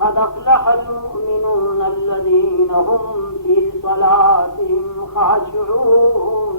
قد أفلح المؤمنون الذين هم في صلاتهم خاشعون।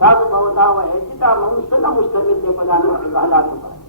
تاسو به دا وایي چې دا موږ څنګه مشتمل دی په دانو کې حالاتو باندې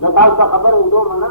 دا تاسو خبره وډو نه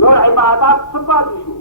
نور عبادات څه پاتې شو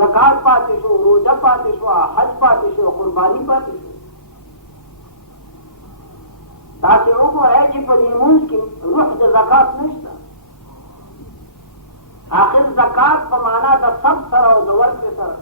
زکات پاتې شو روزه پاتې شو حج پاتې شو قرباني پاتې شو تاسو وګورئ چې په دې مونږ کې روح د زکات نشته آخر زکات په معنا د سب سره او د ورکړې سره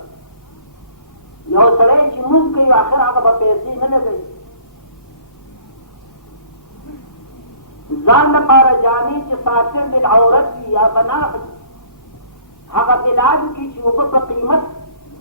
یو سړی چې مونږ کوي آخر هغه به پیسې نه لګوي ځان لپاره جامې چې ساتر للعورت وي یا بناء هغه بلادو کې چې اوبه په قیمت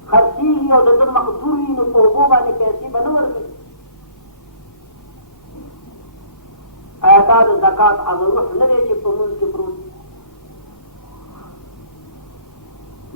خرڅېږي او د ده مقدور وي نو په اوبو باندې پیسې به نه ورکوي آیا دا د زکات هغه روح نه دی چې په مونږ کې پروت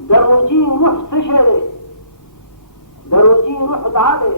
د روجي روح څه شی دی د روجي روح دا دی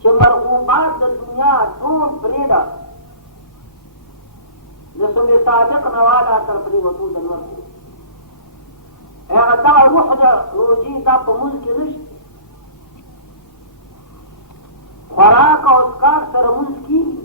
چې مرغوبات د دنیا ټول پرېږده د سنې صادق نه والا تر پرېوتو د نور کې هغه دا روح د روجي دا په مونږ کې نشته خوراک او اسکار سره مونږ کېږي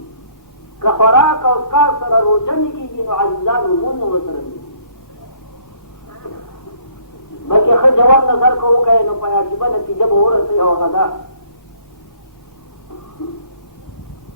که خوراک او اسکار سره روژه نه کېږي نو عزیزانو مونږ ورسره نه بلکې ښه جواب نظر که وکړئ نو په عجیبه نتیجه به ورسئ او هغه ده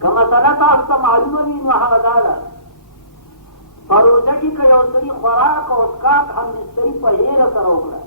که مسله تاسو ته معلومه وي نو هغه دا ده په روژه کې که یو سړي خوراک او اسکاک همبستري په هیره سره وکړه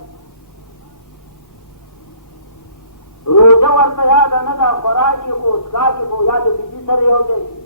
روژه ورته یاده نه ده خوراک یې خو اسکاک یې خو یا د بیبي سره یو ځای شي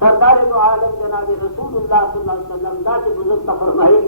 سردار دو عالم جناب رسول الله صلی الله علیه وسلم داسې بزرګ ته فرمایي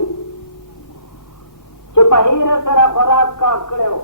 چې په هیره سره خوراک کاک کړی و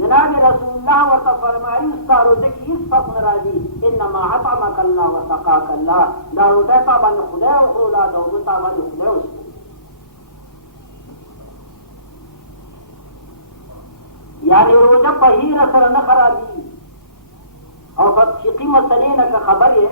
جناب رسول الله ورته فرمایي ستا روژه کې هېڅ فرق نه راځي انما اطعمک الله وسقاک الله دا روژه تا باندې خدای وخورو دا اوبه تا باندې خدای وڅښو یعنې روژه په هیره سره نه خرابېږي او په فقهي مسلې نه که خبر یې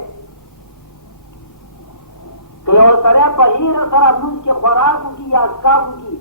که یو سړی په هیره سره مونځ کې خوراک وکړي یا اسکاک وکړي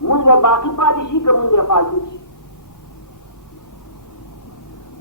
مونځ به باقي پاتې شي که مونځ به فاسد شي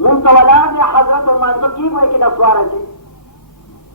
مونږ ته ولاړ دی حضرت مانځه کې وایي چې نسواره کوي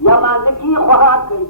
یا مانځه کې خوراک کوي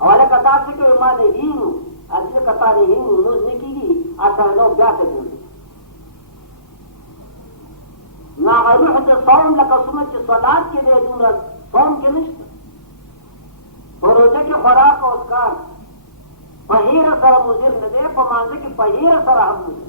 او هلکه دا څه کوي ما نه هیرو هلکه تا نه هیرو مونځ نه کېږي اثر نو بیا ته جوړي نو هغه روح د صوم لکه څومره چې صلات کې دی دومره صوم کې نشته په روژه کې خوراک او اسکار په هیره سره مضر نه دی په مانځه کې په هیره سره هم مضر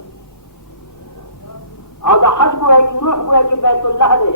او د حج گویا کې روح گویا کې بیت الله دی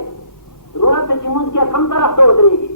روح ته چې مونځ کې کوم طرف ته ودرېږي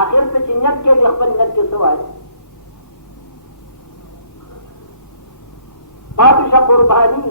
آخر ته چې نیت کې د خپل نیت کې څه وایي پاتې شه قرباني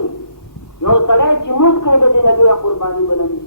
یو سړی چې مونځ کوي د دې نه لویه قرباني به نه وي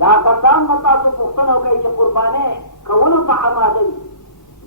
دا کسان به تاسو پوښتنه وکړئ چې قربانۍ کولو ته اماده وي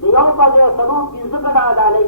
د یو په ځای څلور پنځه ګډه ډالۍ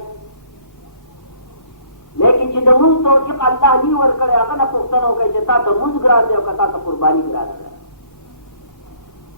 لیکن چې د مونځ توفیق الله نی ورکړی هغه نه پوښتنه وکړئ چې تا ته مونځ ګران دی او که تا ته قرباني ګرانه ده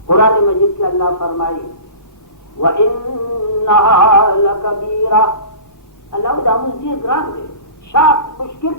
قرآن مجید کې الله فرمایي وانها لکبیره الله دا مونځ ډېر ګران دی شاق مشکل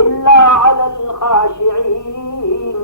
الا علی الخاشعین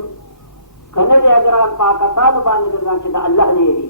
کنه دې ګران پاکستان باندې ګران چې د الله نه یری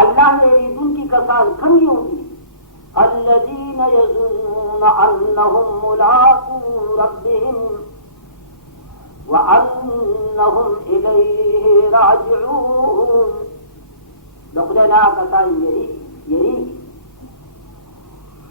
الله نے ریدون کی کسان کم یوں دی الذین یظنون انہم ملاقو ربهم وانہم الیہ راجعون لقدنا کسان یری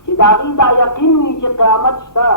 چې داغی دا یقین وی چې قیامت شته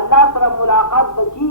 الله سره ملاقات بچی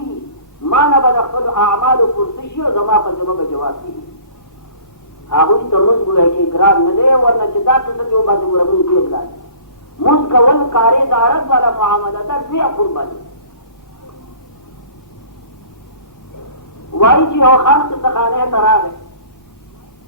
ما نه به د خپل اعمالو پرسش او زما په ژبه به جواب کېږي هغوی ته مونځ ګویا کې ګران نه دی ورنه چې دا قصه کې وباسي ګوره مونځ ډېر ګران دی مونځ کول کارې د عرب والا معامله ده ډېره قرباني وایي چې یو خان قصهخانې ته راغی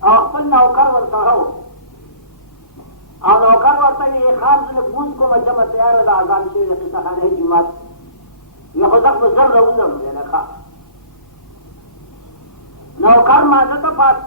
او خپل نوکر ورسره و او نوکر ورته ویې خان زه لږ مونځ کومه جمع تیاره ده اذان شوې د قصهخانې جومات ویې خو زه خو زر راوځم یعنې ښه نوکر مازه ته پاس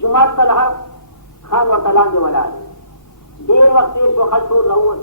جماعت ته لهر خان ورته لاندې ولاړ دی وخت په خلکو راووت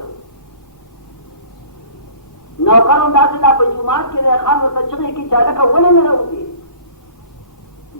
نوکران داسې لا په جومات کې د خان ورته چغې کې چې هلکه ولې نه راوځي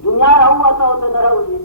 دنیا راووته او ته نه راوځي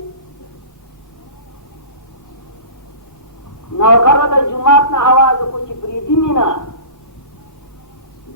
نوکر د جومات نه اواز وکړو چې پرېږدي مې نه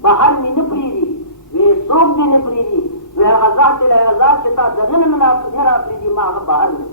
بهر مې نه پرېږدي وی څوک دې نه پرېږدي وی هغه ذات دی هغه ذات چې تا دننه نه راپرېږدي ما هغه بهر نه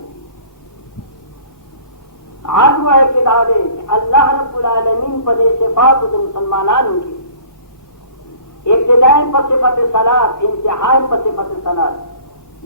عاد وایي چې دا دی چې الله رب العالمین په دې صفاتو د مسلمانانو کې ابتداء په صفت صلات امتحان په صفت صلات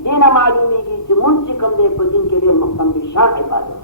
دینه معلومیږي چې مونږ چې کوم دی په دین کې ډېر مستمر شان عبادت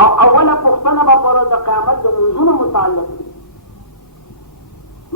او اوله پوښتنه به پر د قیامت د منځونو متعلق وي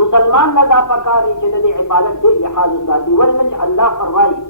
مسلمان نه دا پکار دی چې د دې عبادت ډېر لحاظ وساتي ولې چې الله فرمایي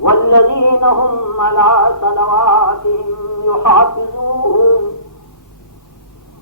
والذین هم علی صلواتهم یحافظون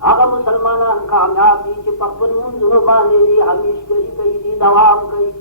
هغه مسلمانان کامیاب دي چې په خپل منځونو باندې همیشګري کوي دي دوام کوي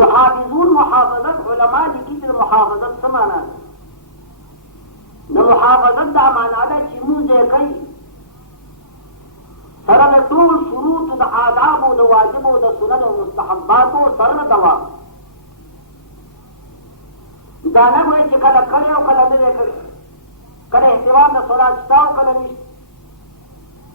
یحافظون محافظت علما لیکي چې محافظت څه معنا ده نو محافظت دا معنا ده چې مونږ یې کوي سره د ټول شروط د آداب او د واجب او د سنن او مستحبات سره دوام دا نه وایي چې کله کړی او کله نه دی کړی کله احترام د صلات شته او کله نشته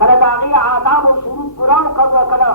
کله د هغې آداب او شروط پوره او کله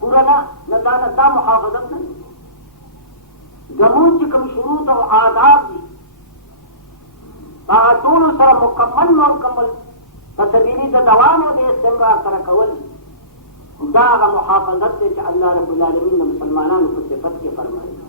پوره نه دا محافظت نه دی زمونږ چې کوم شروط او آداب دي هغه ټولو سره مکمل په سبیل د دوام او د استمرار سره کول دا هغه محافظت دی چې الله رب العالمین د مسلمانانو په صفت کې فرمایي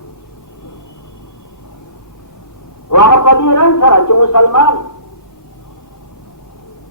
او هغه په دې رنګ سره چې مسلمان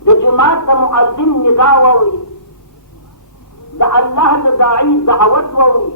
د جماعت د مؤذن ندا واوري د الله د داعي دعوت واوري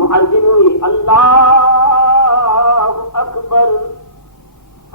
مؤذن وي الله اکبر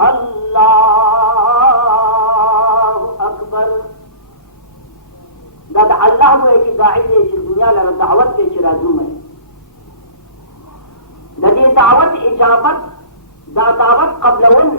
الله اکبر دا د الله وایي چې داعي دی چې دنیا لره دعوت دی چې راځومه د دې دعوت اجابت دا دعوت قبلول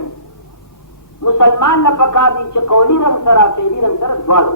مسلمان نه پکار دي چې قولي رنګ سره فعلي رنګ سره دواړه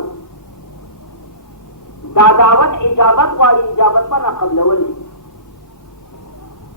دا دعوت اجابت غواړي اجابت په نه قبلول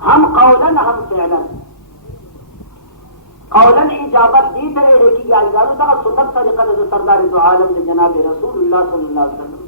هم قولا هم فعلا قولا اجابت دې ته ویل کېږي الګانو دغه سنت طریقه د سردار دو عالم د جناب رسول الله صلی الله علیه وسلم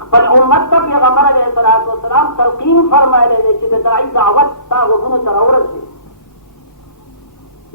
خپل امت ته پیغمبر علیه الصلاۃ والسلام تلقین فرمایلی دی چې د داعي دعوت تا غوږونو ته راورسېږي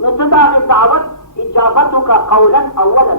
نو ته د هغې دعوت اجابت وکړه قولا اولا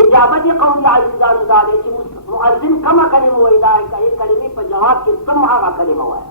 اجابت یې قولي عزیزانو دا دی چې مؤذن کومه کلمه وایي دا کلمې په جواب کې سم هغه کلمه وایي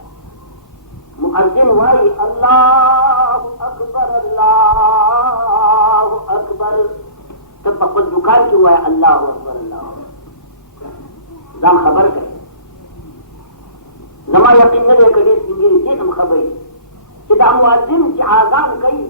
مؤذن وایي الله اکبر الله اکبر ته په خپل دکان کې وایي الله اکبر الله ځان خبر کړي زما یقین نه دی که ډېر سپین ږیري دې هم خبرې چې دا مؤذن چې اذان کوي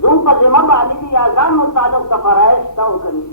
زموږ په ذمه باندې دي اذان متعلق څه فرایض شته او که نه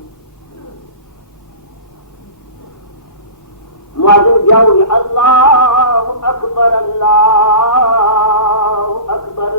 مؤذن بیا وایي الله اکبر الله اکبر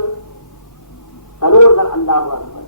څلور ځل الله اکبر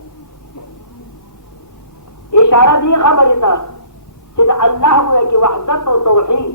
اشاره دې خبرې ته چې د الله وایي چې وحدت او توحید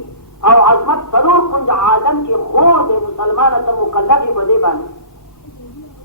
او عظمت څلور کنج عالم کې خور دی مسلمانه ته مکلف یې په دې باندې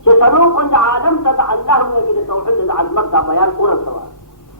چې څلور کنج عالم ته د الله وایي چې د توحید د عظمت دا بیان ورسوه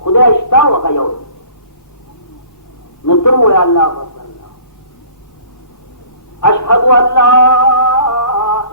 خدای شته او هغه یو دی نو ته وایې الله اکبر اشهد ان لا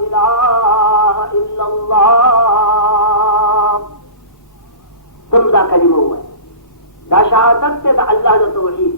اله الا الله تم دا کلمه وایي دا شهادت ته د الله د توحید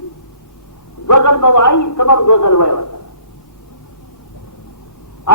دوزل بوایي تمام دوزل وایي ورته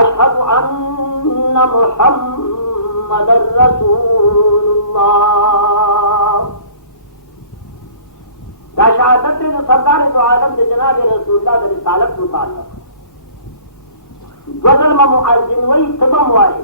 اشهد ان محمد رسول الله دا شهادت ته د سردار دو عالم د جناب رسول الله د رسالت متعلق دوزل ما مؤذن وایي تمام وایي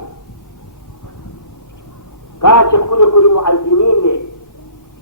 کله چې ښکلي مؤذنین دی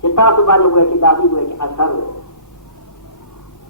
چې تاسو باندې وایي چې د هغوی وایي چې اثر دی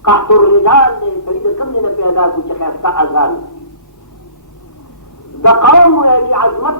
قحط الرجال دی سړي د کوم ځای نه پیدا کړو چې ښایسته اذان د قوم وایي چې عظمت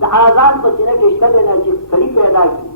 د آزان په سینه کې شته دی نه چې سړي پیدا کړي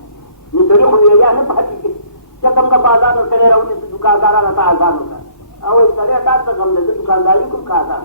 نو سړي خو یا نه پاتې کړي چې کوم که په آزان سره راونې دکاندارانو ته آزان وکړه او سړی دا ته غم دی دکانداري کوم که آزان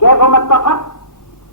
کیف متفق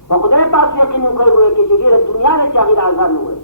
په خدای تاسو یقین وکړئ وایي چې ډېره دنیا نه چې هغې د آزان نه وایي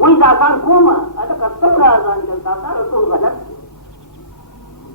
وایي د آزان کومه هلکه څنګه آزان کړل تا دا ټول غلط دي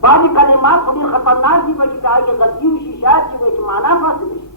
بعضې کلمات خو ډېر خطرناک دي په کې د هغې غلطي وشي شاید چې وایي چې معنا فاسده شي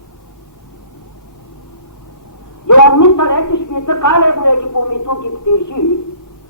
یو امید سړی چې شپېته کاله یې ګویا چې په امیدو کې تېر شوي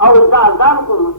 او زه اذان کوم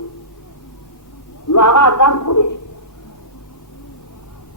نو هغه اذان کولی شي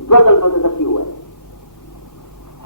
دوه ځل به د دسې ووایي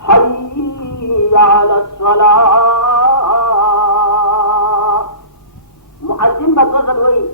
حي على الصلاة مؤذن به دوه ځل وایي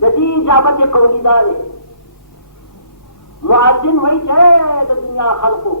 د دې اجابت قولي دا دی مؤذن وایي چې د دنیا خلقو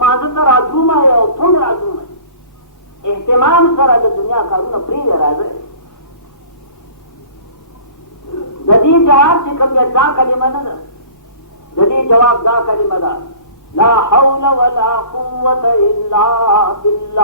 مازه ته راځومه او ټول راځومه اهتمام سره د دنیا کارونه پرېږدئ راځئ د دې جواب چې کوم دی دا کلمه نه ده د دې جواب دا کلمه ده لا حول ولا قوة الا بالله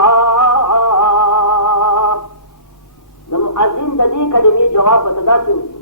د مؤذن د دې کلمې جواب به داسې وشي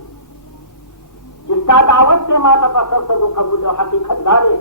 چې ستا دعوت دی ما ته په سر سر قبول او حقیقت دا دی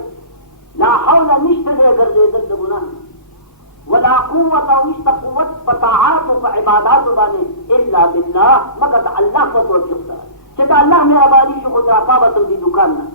لا حول نشته دی ګرځېدل د ګناه ولا قوة او نشته قوت په طاعاتو په عباداتو باندې الا بالله مگر د الله په توفیق سره چې د الله مهرباني شي خو د رقابت دې دکان نه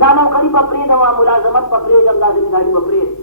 دا نوکري به پرېږدم او ملازمت به پرېږدم دا ذمېداري به پرېږدم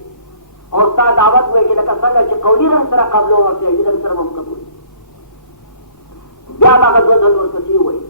او ستا دعوت وایي چې لکه څنګه چې قولي رنګ سره قبلوم او فعلي رنګ سره به هم قبول بیا به هغه دوه ځل ورپسې وایي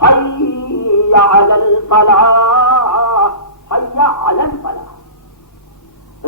حي على الفلاح حي على الفلاح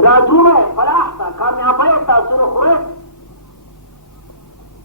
راجومه فلاح تا کامیابی تا سرخوره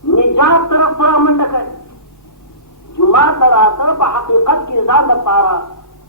نجات طرف ته منډه کړي جمعه ته راته په حقیقت کې ځان لپاره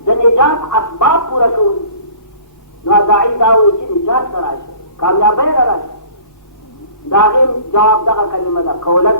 د نجات اسباب پوره کوي نو داعي دا وایي چې نجات ته راشي کامیابی ته راشي د هغې جواب دغه کلمه ده قولا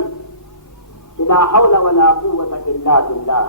چې لا حول ولا قوة الا بالله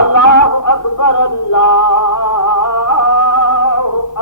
الله اکبر الله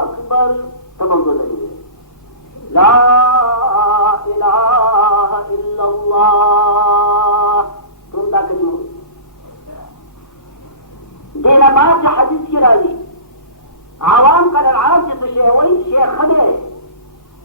اکبر تمام دلایل لا اله الا الله کوم دا کلمه دینه بعد حدیث کې راځي عوام کله العاج څه شی وایي شیخ خدای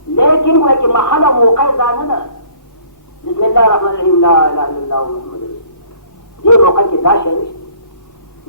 لیکن وایي چې محل او موقع ځان نه بسم الله الرحمن الرحیم لا اله الا الله محمد رسول دې موقع کې دا شی نشته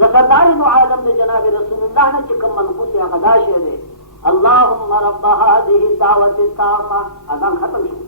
د سردار دو عالم د جناب رسول الله نه چې کوم منقوص هغه دا شی دی اللهم رب هذه الدعوة التامة اذان ختم شو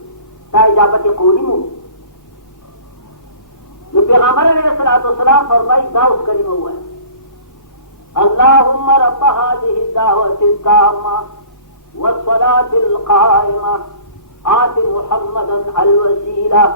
دا اجابت قولی مو نو پیغمبر علیه الصلاة والسلام فرمایي دا اوس کلمه ووایه اللهم رب هذه الدعوة التامة والصلاة القائمة آت محمدا الوسيلة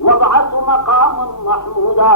وابعث مقاما محمودا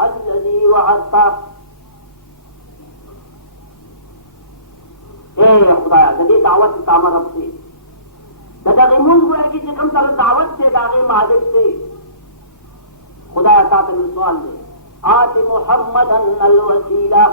الذي وعدته اے خدایا د دې دعوت تامه رب سے د دغه مونږ وایي چې کوم تر دعوت سے دغه مالک سے خدایا تاسو سوال دی آت محمدا الوسيلة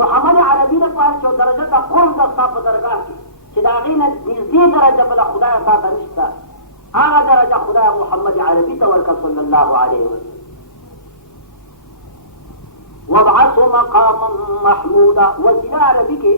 محمد عربي نه پاره چې درجه د قوم د صاحب درګه چې دا غینه دې درجه بل خدای تاسو نشته هغه درجه خدای محمد عربي ته ورکړ صلی الله علیه وسلم وابعث مقاما محمودا وسیله عربي کې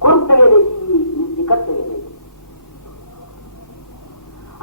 قرب ته ویل کېږي نزدېکت ته ویل کېږي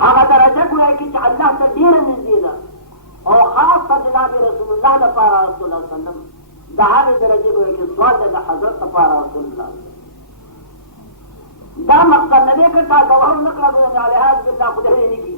هغه درجه ګویا کې چې الله ته ډېره نږدې ده او خاص ته جناب رسول الله لپاره رسول الله صلی الله علیه وسلم د هغې درجې ګویا کې سوال دی د حضرت لپاره رسول الله دا مقصد نه دی که تا ګوهر نه کړه ګویا الحاظ بالله خدای نه کړي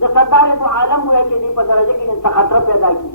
د سردار دو عالم ګویا کې دې په درجه کې څه خطر پیدا کړي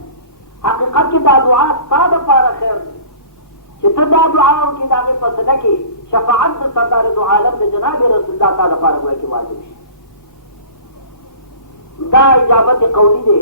حقیقت کې دا دعا ستا دپاره خیر دی چې ته دا دعا وکړې د هغې په صده کې شفاعت د سردار دو عالم د جناب رسول الله تا دپاره ګویا کې واجب شي دا اجابت قولی دی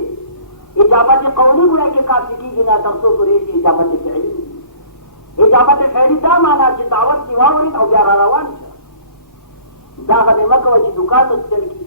اجابت قولی گویا کہ کافی کیږي نه تر څو پورې اجابت فعلی اجابت فعلی دا معنا چې دعوت دی واورید او بیا را روان دا غږ مکو چې دکان ته تل کی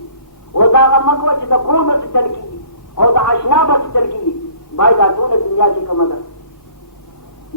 او دا غږ مکو چې د قوم ته تل کی او د اشنا به تل کی باید دا ټول دنیا چې کومه ده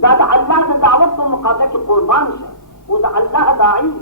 دا د الله د دعوت په مقابله کې قربان شه او د الله داعي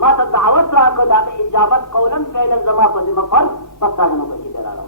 ما ته دعوت راکړه دا د اجابت قولا فعلا زما په ذمه فرض پس تا نه بچی دراړو.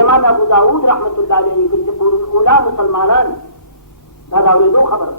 امام ابو داود رحمت الله علیه لیکي چې قرون اولا مسلمانان دا د اورېدو خبره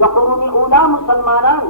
د قرون اولا مسلمانان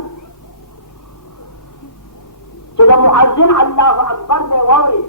چې د مؤذن الله اکبر دی واوري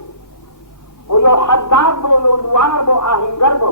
او یو حداد به یو لوار به آهنګر به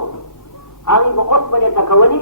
هغې به اوسپنې ټکولي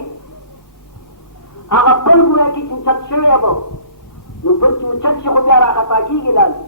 هغه بل ګویا کې چې اوچت شوی به نو بل چې اوچت شي خو بیا راخطا کېږي داسې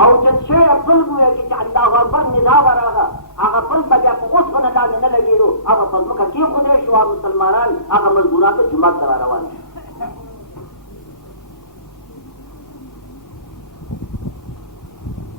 او اوچت شوی بل ګویا کې چې الله اکبر ندا به راغه هغه بل به بیا په اوسپنه باندې نه لګېدو هغه په ځمکه کېښودی شو او مسلمانان هغه مزدوران د جومات ته را روان شو.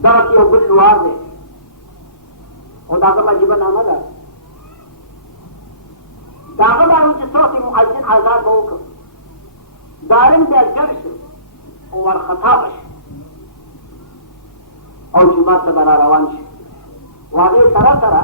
دغسې یو بل لوار دی او د هغه عجیبه نامه ده د هغه باندې چې څوک یې مؤذن آزاد به وکړ ظالم بیا ګډ شو او ورخطا به شو او جومات ته به را روان شو او هغې سره سره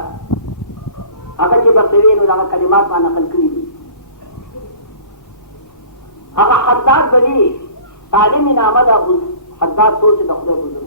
هغه چې به کوي نو د هغه کلمات به نقل کړي دي. هغه حداد به دي تعلیمي نامه ده حداد څوک چې د خدای بزرګ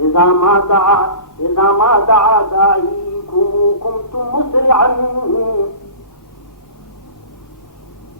إذا ما دعا داعيكم كنتم مسرعا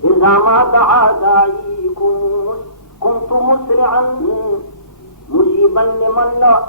إذا ما دعا داعيكم كنتم مسرعا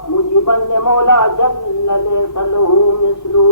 مجيبا لمولى جل ليس له مثله.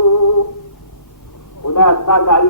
خدا ستا داعي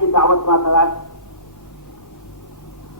چې دعوت ما ته راشي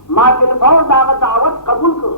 ما بالفور د هغه دعوت قبول کړ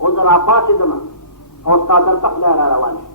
او زه راپاڅېدم او ستا درته خدای را روان شو.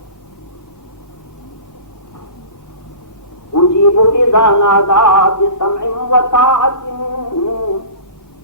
أجيب إذا نادى بسمع وطاعة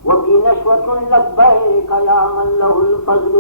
وفي نشوة لبيك يا من له الفضل.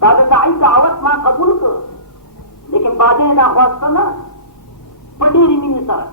دا د داعي دعوت ما قبول کړ لیکن بعدين دا خواسته نه په ډېرې مینې سره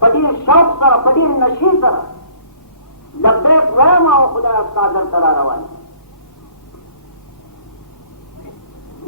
په ډېر شوق سره په ډېر نشې سره لبیک وایم او خدای ستا درته را روان شو.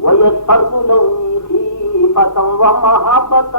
ويسفر لوني خيفة ومحبة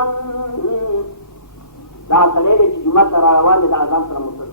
دا سړی دی چې جومات ته را روان دی د اذان سره متصل.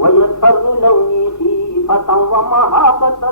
ويسفر لوني خيفة ومحبة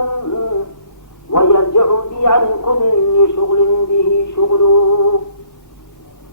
ويرجع بي عن كل شغل به شغل.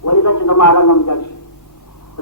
ولې دا چې زما رنګم جګ شي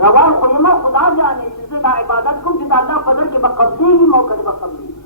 روان خو یم خدا جانې چې زه دا عبادت کوم چې د الله په در کې به قبلېږي او که به قبلېږي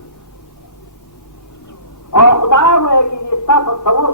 او خدای وایي چې ستا تصور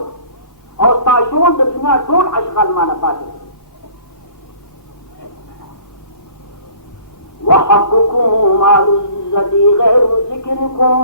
او ستا شعور د دنیا ټول اشغال مانه پاتې وحقكم مال الذي غير ذكركم.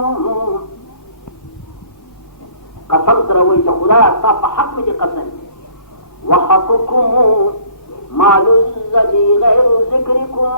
قسم سره وایي چې خدای ستا په حق مې دې قسم وحقكم مال الذي غير ذكركم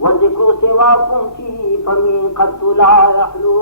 وذكر سواكم في فمي قد لا يحلو.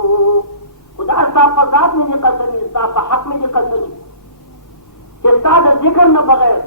خدا ستا په ذات مې دې قسم ستا په حق مې دې قسم چې ستا د ذکر نه بغیر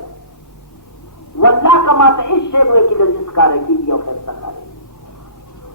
والله که ما ته هېڅ شی به وایي چې لذیذ ښکاره کېږي او ښایسته ښکاره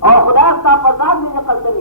او خدا ستا په ذات مې دې قسم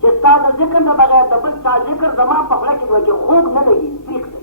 چې ستا د ذکر نه بغیر د بل چا ذکر زما په خوله کې به وایي چې خوږ نه لګي تریخ دی.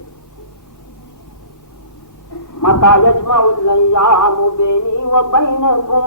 متى يجمع الأيام بيني وبينكم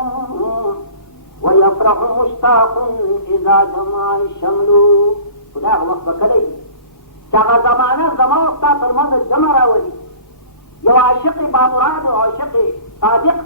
ويفرح مشتاق إذا جمع الشمل. خدا هغه وخت به کله وي چې هغه زمانه زما او ستا تر منځ جمع راولي. یو عاشق بامراد او عاشق صادق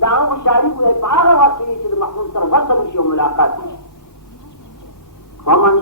د هغه مشارک وایي په هغه وخت کې چې د محمود سره وصل وشي او ملاقات وشي. ومن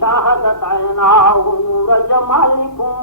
شاهدت عيناه نور جمالكم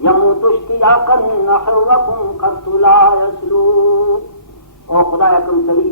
يموت اشتياقا نحوكم قد لا يسلو. او خدای کوم سړي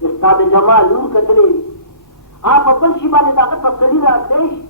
چې ستا د جمال نور کتلی وي هغه په بل شي باندې د هغه تسلي راتلی شي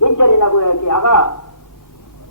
هېڅ چېرې نه ګویا چې هغه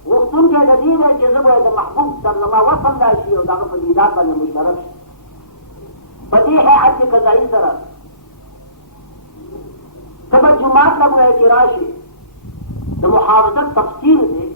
غوښتونکی د دې دی چې زه باید د محبوب سره زما وصل راشي او د هغه په دیدار باندې مشرف شي. په دې هیئت قضایي سره ته به جومات ته ګویا چې راشي د محافظت تفسیر دی.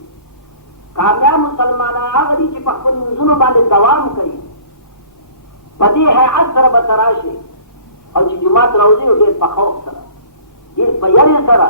کامیاب مسلمانان هغه دي چې په خپل منځونو باندې دوام کوي. په دې هیئت سره به ته راشي او چې جومات راوځي نو ډېر په خوف سره ډېر په یرې سره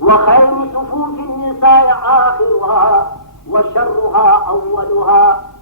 وخير صفوف النساء آخرها وشرها أولها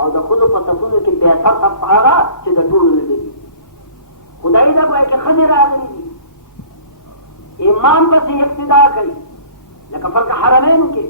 او د خود په صفونو کې بهتر صف هغه چې د ټولو نه دی خدای دا کوي چې خځې راغلي دي امام پسې اقتدا کوي لکه فرق حرمین کې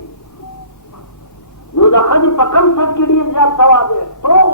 نو د خځې په کم صف کې ډېر زیات ثواب دی ټول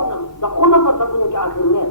د خود په صفونو کې آخر نه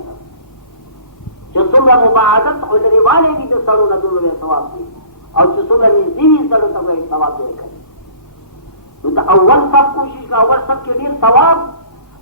چې څومره مباعدت او لريواله دي د سړو نه دومره ثواب دی او چې څومره نږدې سړو ته به ثواب دی کوي نو د اول صف کوشش کا اول صف کې ډېر ثواب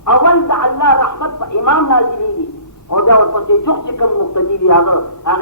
اول د الله رحمت په امام نازلېږي او بیا ورپسې جوخ چې کوم مقتدي وي هغه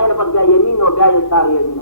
نه پس بیا یمین او بیا یسار یمین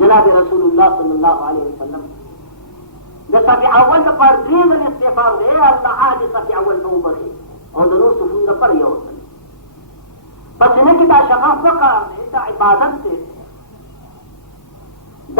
جناب رسول الله صلی الله علیه وسلم د صف اول د پر درې ځله استغفار دی الله عهد صف اول ته وبخي او د نور صفون د پر یو ځل پس نه کې دا شفاف وکړ دا عبادت دی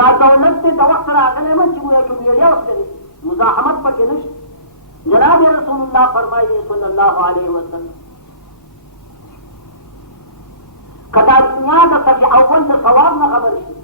دا دولت ته د وخت راغلی مې چې موږ یو یو سره مزاحمت پکې نشته جناب رسول الله فرمائیے صلی اللہ علیہ وسلم کدا دنیا د صف اول د ثواب نه خبر شي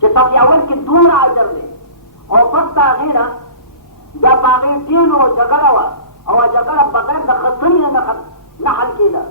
چې صف اول کې دومره اجر دی او پس دا غیره دا باغې تین او جګړه وه او جګړه بغیر د خطرې نه حل کېده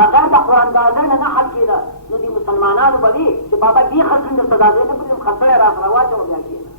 بغیر د قراندازۍ نه حل کېده نو دې مسلمانانو به وي چې بابا دې خطرې درته دا ځای نه پرېږدم خطرې راسره واچوه بیا کېده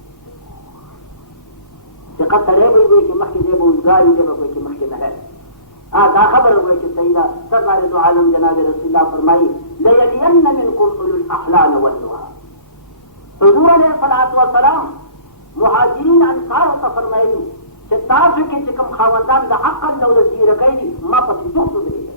دقت سره به وي چې مخکې دی به اوزګاري دی به کوي چې مخکې نه دی دا خبر وایي چې سیده سرکار دو عالم جناب رسول الله فرمایي لیلین منکم اولو الاحلام والنهى حضور علیه الصلاة والسلام مهاجرین انصارو ته فرمایلي چې تاسو کې چې کوم خاوندان د عقل او د زیرکۍ دي ما پسې جوخت ودرېږئ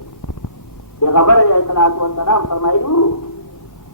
پیغمبر علیه الصلاة والسلام فرمایلي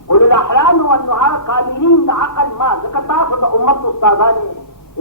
اولو الاحلام والنهى کاملین د عقل ما ځکه تاسو د امت استادان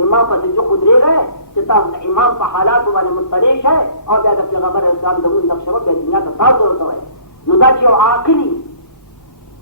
امام پس جو خدرے گئے کہ امام پا حالات والے مطلع ہے اور بیا د پیغمبر اسلام دمون نقشوت بیا دنیا کا تاثر ہوتا ہے نو دا چې عاقلی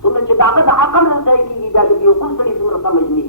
څومره چې داغه د عقل نه ځای کېږي بیا د بیوقوف سړي څومره سمجھ نه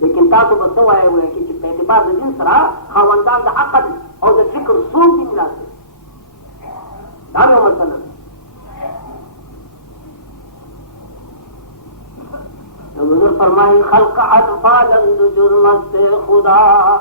لیکن تاسو به څه وایئ چې په اعتبار د دین سره خاوندان د عقل او د فکر څوک دي مناسب دا یو مسله حضور فرمائی خلق اطفالند جرمست خدا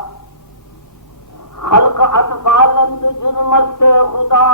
خلق اطفالند جرمست خدا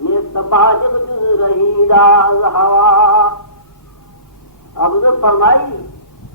نیست باجب جز رہی راز ہوا حضور فرمائی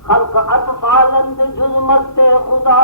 خلق اطفالند جرمست خدا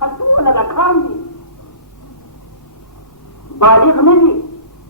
خلقون لکھان دی بالغ نہیں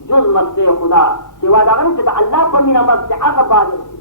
جرمست خدا سوا داغن چې اللہ پر میرا مستحق بالغ دی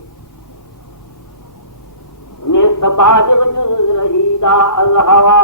نیست بالغ جز رہی دا الہوا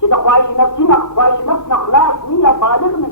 چې د خواهش نفس نه خلاص نه یا بالغ نه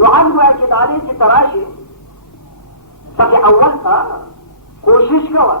نو حد وایي چې دا دې چې تراشي صفحه اول ته کوشش کوه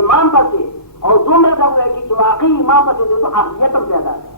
امام پسې او دومره دا وایي چې واقعي امام پسې د اهلیت هم پیدا کړه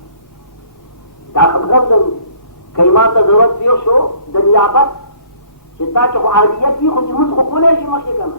دا خبره ضروري که امام ته ضرورت پیښ شو د نیابت چې تا چې خو اهلیت وي خو چې موږ خو کولی شي مخکې که نه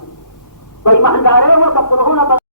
په ایماندارۍ ورته قلهونه